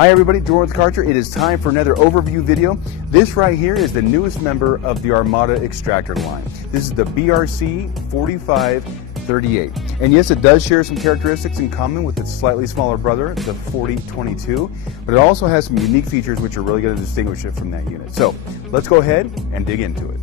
Hi everybody, Jordan with Karcher. It is time for another overview video. This right here is the newest member of the Armada Extractor line. This is the BRC 4538. And yes, it does share some characteristics in common with its slightly smaller brother, the 4022, but it also has some unique features which are really going to distinguish it from that unit. So let's go ahead and dig into it.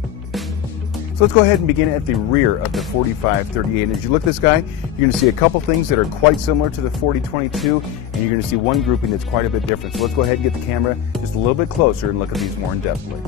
So let's go ahead and begin at the rear of the 4538. And as you look at this guy, you're going to see a couple things that are quite similar to the 4022, and you're going to see one grouping that's quite a bit different. So let's go ahead and get the camera just a little bit closer and look at these more in depthly.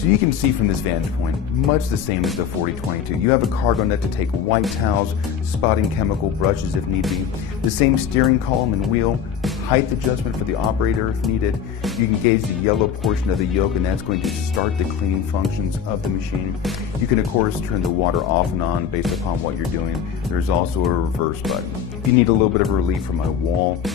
So you can see from this vantage point, much the same as the 4022. You have a cargo net to take white towels, spotting chemical brushes if need be, the same steering column and wheel, height adjustment for the operator if needed. You can gauge the yellow portion of the yoke, and that's going to start the cleaning functions of the machine. You can of course turn the water off and on based upon what you're doing. There's also a reverse button. If you need a little bit of relief from a wall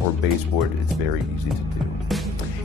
or baseboard, it's very easy to do.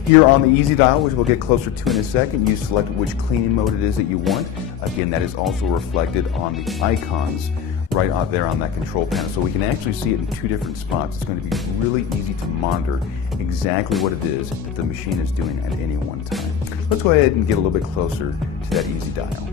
Here on the easy dial, which we'll get closer to in a second, you select which cleaning mode it is that you want. Again, that is also reflected on the icons right out there on that control panel. So we can actually see it in two different spots. It's going to be really easy to monitor exactly what it is that the machine is doing at any one time. Let's go ahead and get a little bit closer to that easy dial.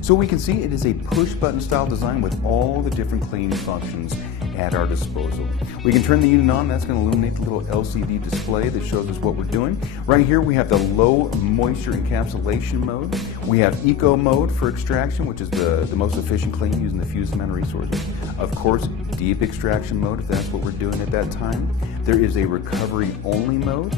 So we can see it is a push button style design with all the different cleaning functions at our disposal. We can turn the unit on. That's going to illuminate the little LCD display that shows us what we're doing. Right here we have the low moisture encapsulation mode. We have eco mode for extraction, which is the most efficient clean using the fewest amount of resources. Of course, deep extraction mode, if that's what we're doing at that time. There is a recovery only mode,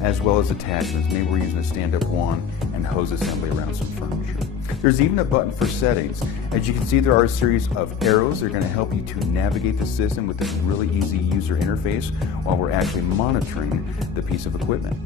as well as attachments. Maybe we're using a stand-up wand and hose assembly around some furniture. There's even a button for settings. As you can see, there are a series of arrows that are going to help you to navigate the system with this really easy user interface while we're actually monitoring the piece of equipment.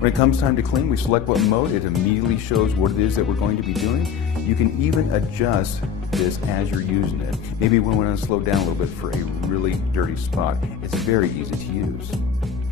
When it comes time to clean, we select what mode. It immediately shows what it is that we're going to be doing. You can even adjust this as you're using it. Maybe we want to slow down a little bit for a really dirty spot. It's very easy to use.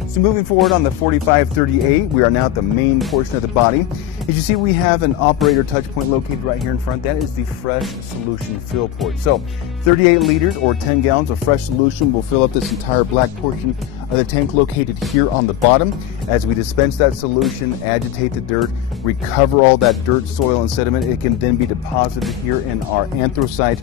So moving forward on the 4538, we are now at the main portion of the body. As you see, we have an operator touch point located right here in front. That is the fresh solution fill port. So 38 liters or 10 gallons of fresh solution will fill up this entire black portion of the tank located here on the bottom. As we dispense that solution, agitate the dirt, recover all that dirt, soil, and sediment, it can then be deposited here in our anthracite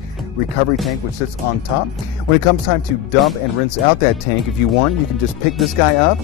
recovery tank, which sits on top. When it comes time to dump and rinse out that tank, if you want, you can just pick this guy up,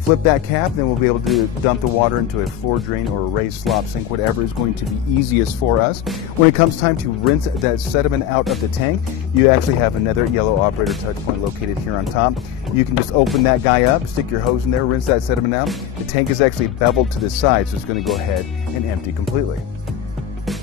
flip that cap, then we'll be able to dump the water into a floor drain or a raised slop sink, whatever is going to be easiest for us. When it comes time to rinse that sediment out of the tank, you actually have another yellow operator touch point located here on top. You can just open that guy up, stick your hose in there, rinse that sediment out. The tank is actually beveled to the side, so it's going to go ahead and empty completely.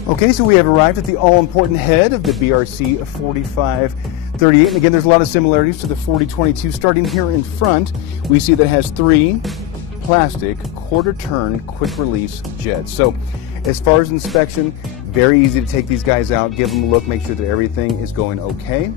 Okay, so we have arrived at the all-important head of the BRC 4538. And again, there's a lot of similarities to the 4022. Starting here in front, we see that it has three plastic quarter-turn quick-release jets. So as far as inspection, very easy to take these guys out, give them a look, make sure that everything is going okay.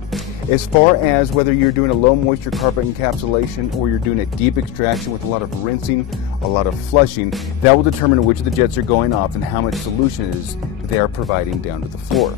As far as whether you're doing a low moisture carpet encapsulation or you're doing a deep extraction with a lot of rinsing, a lot of flushing, that will determine which of the jets are going off and how much solution it is that they are providing down to the floor.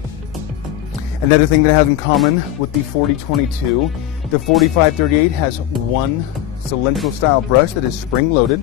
Another thing that has in common with the 4022, the 4538 has one cylindrical style brush that is spring loaded.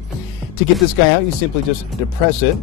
To get this guy out, you simply just depress it.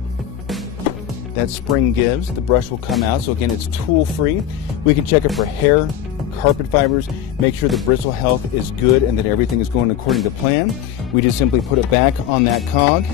That spring gives, the brush will come out. So again, it's tool free. We can check it for hair, carpet fibers, make sure the bristle health is good and that everything is going according to plan. We just simply put it back on that cog,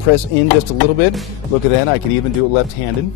press in just a little bit. Look at that, I can even do it left-handed.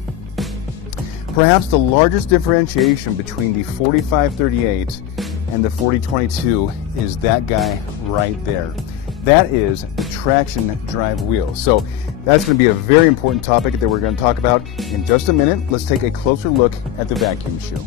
Perhaps the largest differentiation between the 4538 and the 4022 is that guy right there. That is the traction drive wheel. So that's going to be a very important topic that we're going to talk about in just a minute. Let's take a closer look at the vacuum shoe.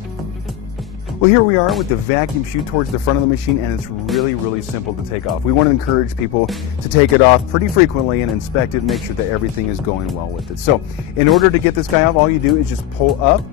Well, here we are with the vacuum chute towards the front of the machine, and it's really, really simple to take off. We want to encourage people to take it off pretty frequently and inspect it, make sure that everything is going well with it. So in order to get this guy off, all you do is just pull up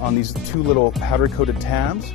on these two little powder-coated tabs,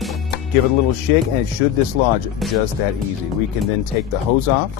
give it a little shake, and it should dislodge just that easy. We can then take the hose off,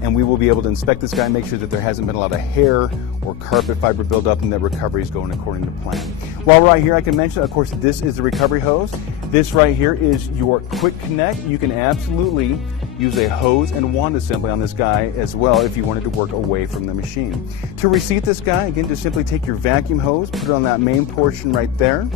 and we will be able to inspect this guy, make sure that there hasn't been a lot of hair or carpet fiber buildup and that recovery is going according to plan. While we're right here, I can mention, of course, this is the recovery hose. This right here is your quick connect. You can absolutely use a hose and wand assembly on this guy as well if you wanted to work away from the machine. To reseat this guy, again, just simply take your vacuum hose, put it on that main portion right there,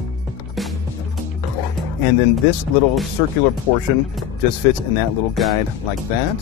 and then this little circular portion just fits in that little guide like that.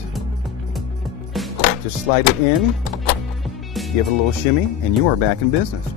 Just slide it in, give it a little shimmy, and you are back in business.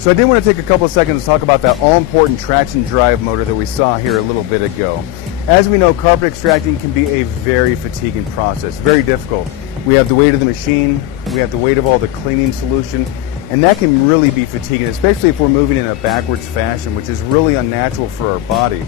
So I did want to take a couple of seconds to talk about that all-important traction drive motor that we saw here a little bit ago. As we know, carpet extracting can be a very fatiguing process, very difficult. We have the weight of the machine, we have the weight of all the cleaning solution, and that can really be fatiguing, especially if we're moving in a backwards fashion, which is really unnatural for our body.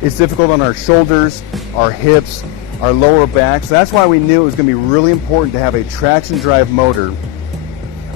It's difficult on our shoulders, our hips, our lower back, so that's why we knew it was going to be really important to have a traction drive motor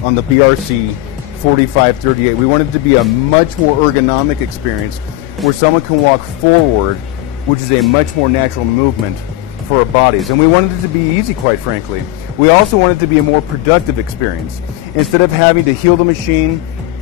on the BRC 4538. We wanted it to be a much more ergonomic experience where someone can walk forward, which is a much more natural movement for our bodies. And we wanted it to be easy, quite frankly. We also wanted it to be a more productive experience. Instead of having to heel the machine,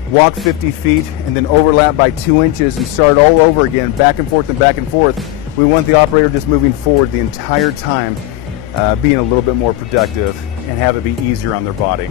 walk 50 feet, and then overlap by 2 inches and start all over again, back and forth and back and forth, we want the operator just moving forward the entire time, being a little bit more productive and have it be easier on their body.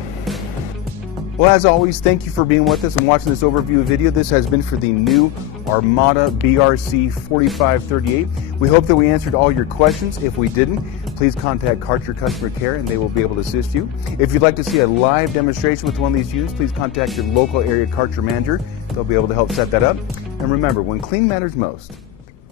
Well, as always, thank you for being with us and watching this overview video. This has been for the new Armada BRC 4538. We hope that we answered all your questions. If we didn't, please contact Karcher Customer Care and they will be able to assist you. If you'd like to see a live demonstration with one of these units, please contact your local area Karcher manager. They'll be able to help set that up. And remember, when clean matters most,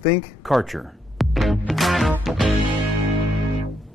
think Karcher.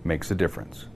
Makes a difference.